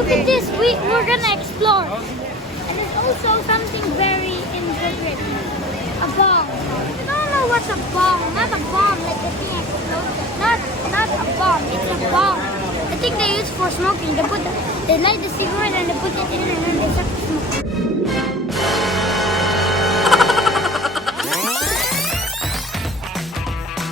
Look at this. We're gonna explore. And there's also something very inappropriate. A bomb. I don't know what's a bomb. Not a bomb like the thing explodes. Not a bomb. It's a bomb. I think they use for smoking. They light the cigarette and they put it in and then they start to smoke.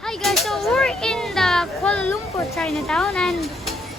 Hi guys, so we're in the Kuala Lumpur Chinatown and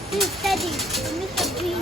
this is Teddy, Mr. Green.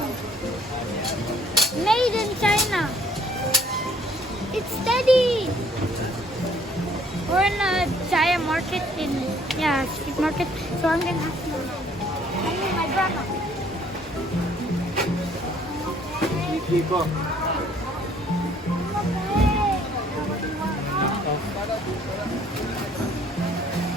Made in China. It's Teddy. We're in a Jaya market street market. So I'm gonna have to meet my grandma.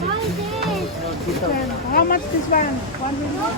How is this? How much this one? 1 million?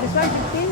This one 15?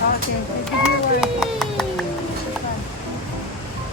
Okay, this is your one.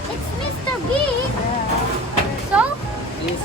It's Mr. Bean. Yeah. So? Yes.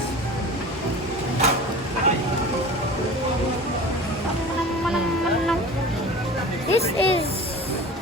This is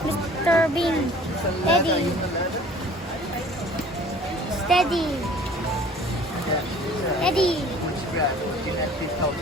Mr. Bean. Teddy. Steady. Eddie. Push back. Inactive help.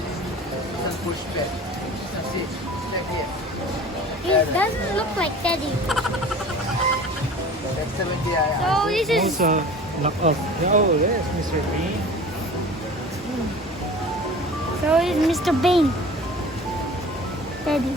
Push back. That's it. Like here. It doesn't look like Teddy. That's 70. So this is Also, knock off. Oh, yes, Mr. B. so it's Mr. Bean. Teddy.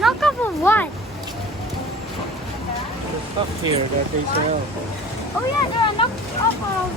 Knock off of what? The stuff here that they sell. Oh yeah, there are knockoff of.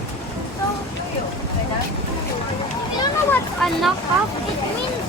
So if you don't know what's a knockoff, it means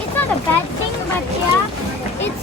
it's not a bad thing, but yeah, it's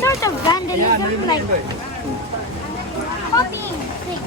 sort of vandalism, like copying thing.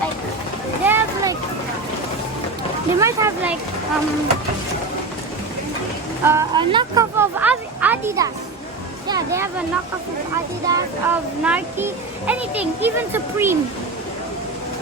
Like they might have like a knockoff of Adidas. Yeah, they have a knockoff of Adidas, of Nike, anything, even Supreme.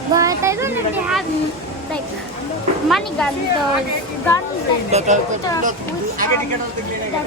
But I don't know if they have like money guns or guns that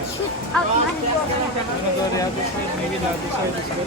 shoot out money. Wanna go the other side? Maybe the other side is better.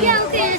Yeah, okay.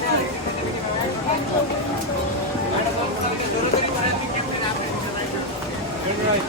Turn right.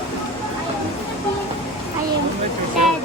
I am sad.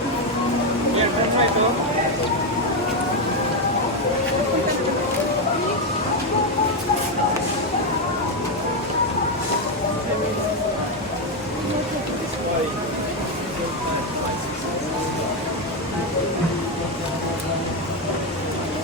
Yeah, turn right, oh.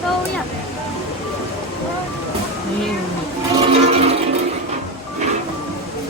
So yeah.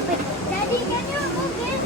Wait, Daddy, can you remove this?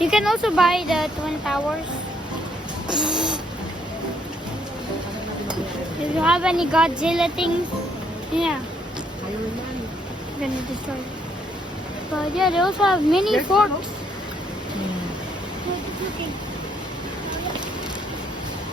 You can also buy the Twin Towers. If you have any Godzilla things, yeah. I'm gonna destroy it. But yeah, they also have mini forks.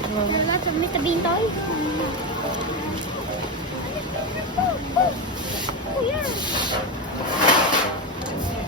There are lots of Mr. Bean toys. Oh yeah.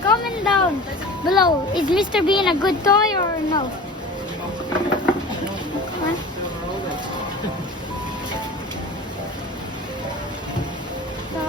Comment down below. Is Mr. Bean a good toy or no? Huh? So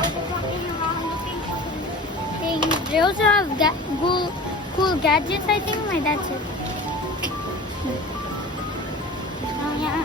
we're walking around looking for some things. They also have cool gadgets, I think. Like that's it. Oh yeah.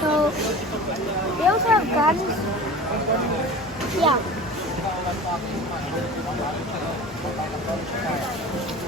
So they also have guns. Yeah.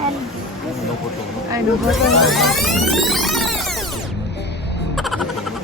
And I know what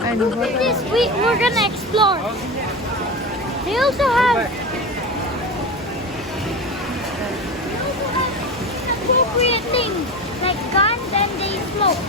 I know look what at this. We're gonna explore. They also have inappropriate things like guns and they smoke.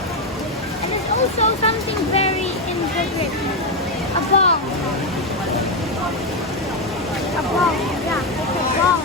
And there's also something very inappropriate. A bomb. A bomb. Yeah, it's a bomb.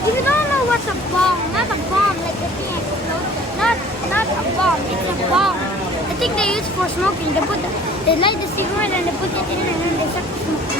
If you don't know what what's a bomb. Not a bomb like the thing explodes. Not a bomb. It's a bomb. I think they use for smoking. They light the cigarette and they put it in and then they suck the smoke.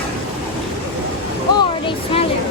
Or they smell it.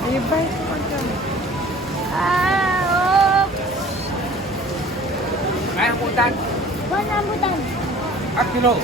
Are you buying one? Ah, Rambutan. one rambutan. A kilo.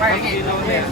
Right again.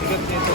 Bigat nito.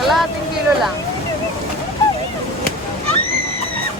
Kalahating kilo lang.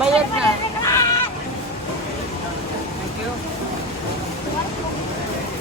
Bayad na.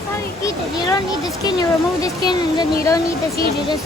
How you eat it? You don't eat the skin. You remove the skin and then you don't eat the seed. You just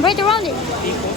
right around it. Iko.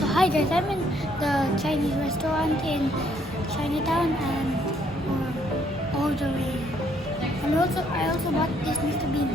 So hi guys, I'm in the Chinese restaurant in Chinatown and we're ordering. And I also bought this Mr. Bean.